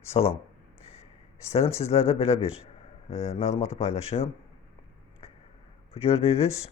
Salam. İstədim sizlərlə belə bir məlumatı paylaşım. Bu gördüyünüz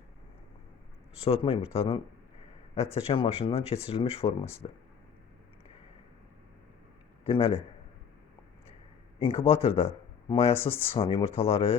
soğutma yumurtanın ət çəkən maşından keçirilmiş formasıdır. Deməli, inkubatorda mayasız çıxan yumurtaları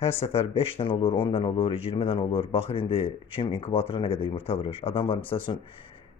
hər səfər 5 dənə olur, 10 dənə olur, 20 dənə olur. Baxır indi kim inkubatora nə qədər yumurta vurur. Adam var məsəl üçün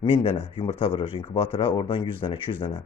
1000 dənə yumurta vurur inkubatora, oradan 100 dənə, 200 dənə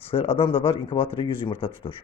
çıxır. Adam da var inkubatora 100 yumurta tutur.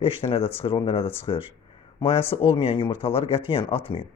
5 dənə də çıxır, 10 dənə də çıxır. Mayası olmayan yumurtaları qətiyyən atmayın.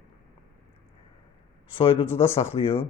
Soyuducuda saxlayın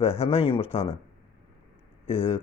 və həmən yumurtanı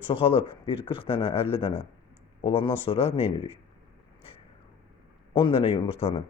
çoxalıb bir 40 dənə, 50 dənə olandan sonra nə edirik? 10 dənə yumurtanı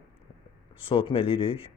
soğutma eləyirik.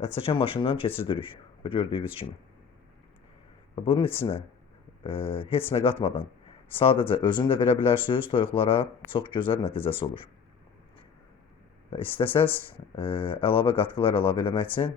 Ət çəkən maşından keçiririk. Bu gördüyünüz kimi. Bunun içinə heç nə qatmadan sadəcə özünü də verə bilərsiniz toyuqlara, çox gözəl nəticəsi olur. Və istəsəz əlavə qatqılar əlavə eləmək üçün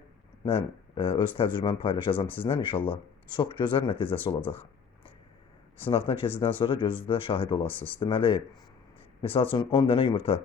mən öz təcrübəmi paylaşacağam sizlə inşallah. Çox gözəl nəticəsi olacaq. Sınaqdan keçidən sonra gözünüzdə şahid olasınız. Deməli, misal üçün 10 dənə yumurta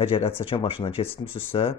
əgər ət çəkən maşından keçirmişsinizsə,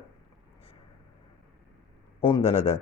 10 dənə də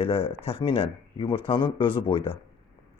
elə təxminən yumurtanın özü boyda,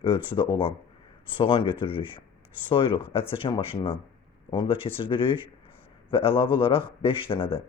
ölçüdə olan soğan götürürük. Soyuruq ət çəkən maşından, onu da keçirdirik və əlavə olaraq 5 dənə də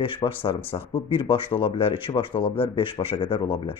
5 baş sarımsaq. Bu 1 baş da ola bilər, 2 baş da ola bilər, 5 başa qədər ola bilər.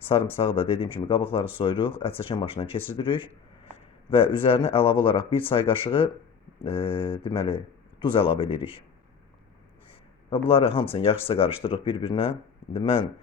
Sarımsağı da dediyim kimi qabıqlarını soyuruq, ət çəkən maşından keçirdirik və üzərinə əlavə olaraq 1 çay qaşığı deməli duz əlavə edirik. Və bunları hamısını yaxşıca qarışdırırıq bir-birinə. Mən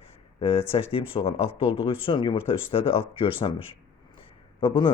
çəkdiyim soğan altda olduğu üçün yumurta üstdədir, alt görsənmir. Və bunu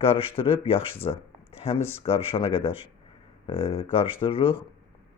qarışdırıb yaxşıca təmiz qarışana qədər qarışdırırıq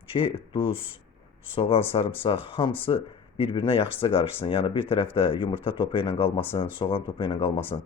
ki, duz, soğan, sarımsaq hamısı bir-birinə yaxşıca qarışsın. Yəni bir tərəfdə yumurta topu ilə qalmasın, soğan topu ilə qalmasın.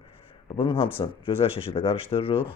Bunun hamısını gözəl şəkildə qarışdırırıq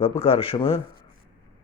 və bu qarışımı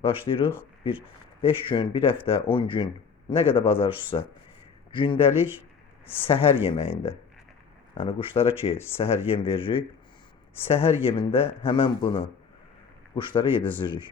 başlayırıq bir 5 gün, 1 həftə, 10 gün, nə qədər bacarırsınızsa gündəlik səhər yeməyində. Yəni quşlara ki, səhər yem veririk. Səhər yemində həmən bunu quşlara yedizdirik.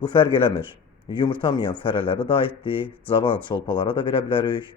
Bu fərq eləmir. Yumurtamayan fərələrə də aiddir, cavan çolpalara da verə bilərik.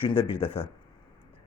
Gündə bir dəfə.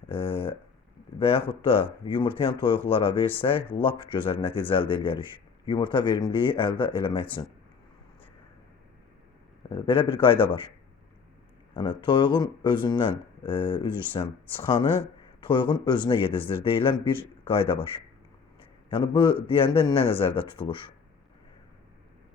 Və yaxud da yumurtayan toyuqlara versək, lap gözəl nəticə əldə edərik. Yumurta verimliliyi əldə eləmək üçün. Belə bir qayda var. Yəni, toyuğun özündən, üzürsəm, çıxanı toyuğun özünə yedizdir deyilən bir qayda var. Yəni, bu deyəndə nə nəzərdə tutulur?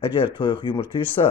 Əgər toyuq yumurtayırsa,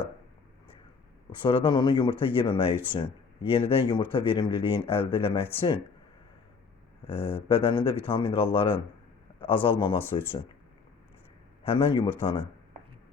sonradan onu yumurta yeməmək üçün, yenidən yumurta verimliliyin əldə eləmək üçün, bədənində vitamin mineralların azalmaması üçün həmən yumurtanı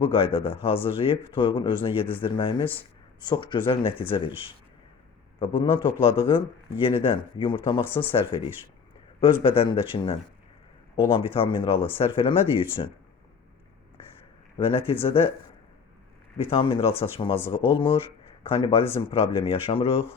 bu qaydada hazırlayıb toyuğun özünə yedizdirməyimiz çox gözəl nəticə verir. Və bundan topladığın yenidən yumurtamaq üçün sərf edir. Öz bədənindəkindən olan vitamin mineralı sərf eləmədiyi üçün və nəticədə vitamin mineral çatışmamazlığı olmur, kannibalizm problemi yaşamırıq,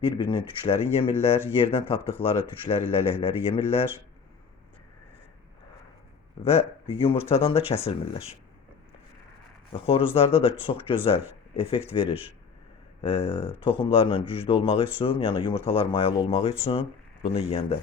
bir-birinin tüklərini yemirlər, yerdən tapdıqları tükləri, lələkləri yemirlər və yumurtadan da kəsilmirlər. Və xoruzlarda da çox gözəl effekt verir. Toxumlarla güclü olmağı üçün, yəni yumurtalar mayalı olmağı üçün bunu yeyəndə.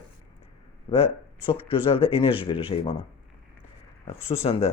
Və çox gözəl də enerji verir heyvana. Xüsusən də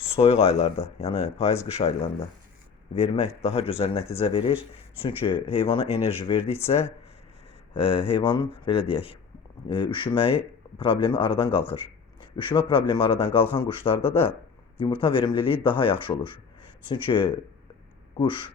soyuq aylarda, yəni payız-qış aylarında vermək daha gözəl nəticə verir. Çünki heyvana enerji verdikcə heyvanın, belə deyək, üşüməyi problemi aradan qalxır. Üşümə problemi aradan qalxan quşlarda da yumurta verimliliyi daha yaxşı olur. Çünki quş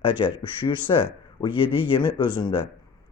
əgər üşüyürsə, o yediyi yemi özündə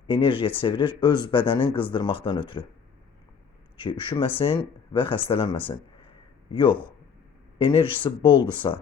enerjiyə çevirir öz bədənin qızdırmaqdan ötürü. Ki, üşüməsin və xəstələnməsin. Yox, enerjisi boldursa,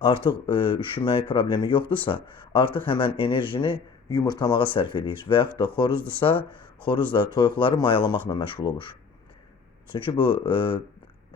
artıq üşüməyi problemi yoxdursa, artıq həmən enerjini yumurtamağa sərf edir. Və yaxud da xoruzdursa, xoruz da toyuqları mayalamaqla məşğul olur. Çünki bu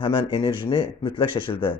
həmən enerjini mütləq şəkildə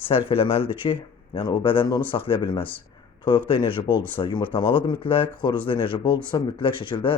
sərf eləməlidir ki, yəni o bədəndə onu saxlaya bilməz. Toyuqda enerji boldursa yumurtamalıdır mütləq, xoruzda enerji boldursa mütləq şəkildə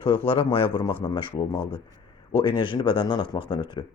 toyuqlara maya vurmaqla məşğul olmalıdır. o enerjini bədəndən atmaqdan ötürü.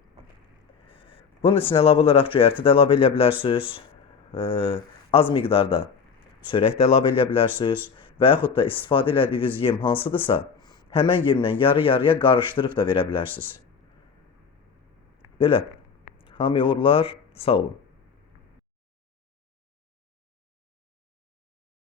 Bunun üçün əlavə olaraq göyərti də əlavə edə bilərsiniz. Az miqdarda çörək də əlavə edə bilərsiniz və yaxud da istifadə etdiyiniz yem hansıdırsa, həmən yemlə yarı-yarıya qarışdırıb da verə bilərsiniz. Belə. Hamıya uğurlar, sağ olun.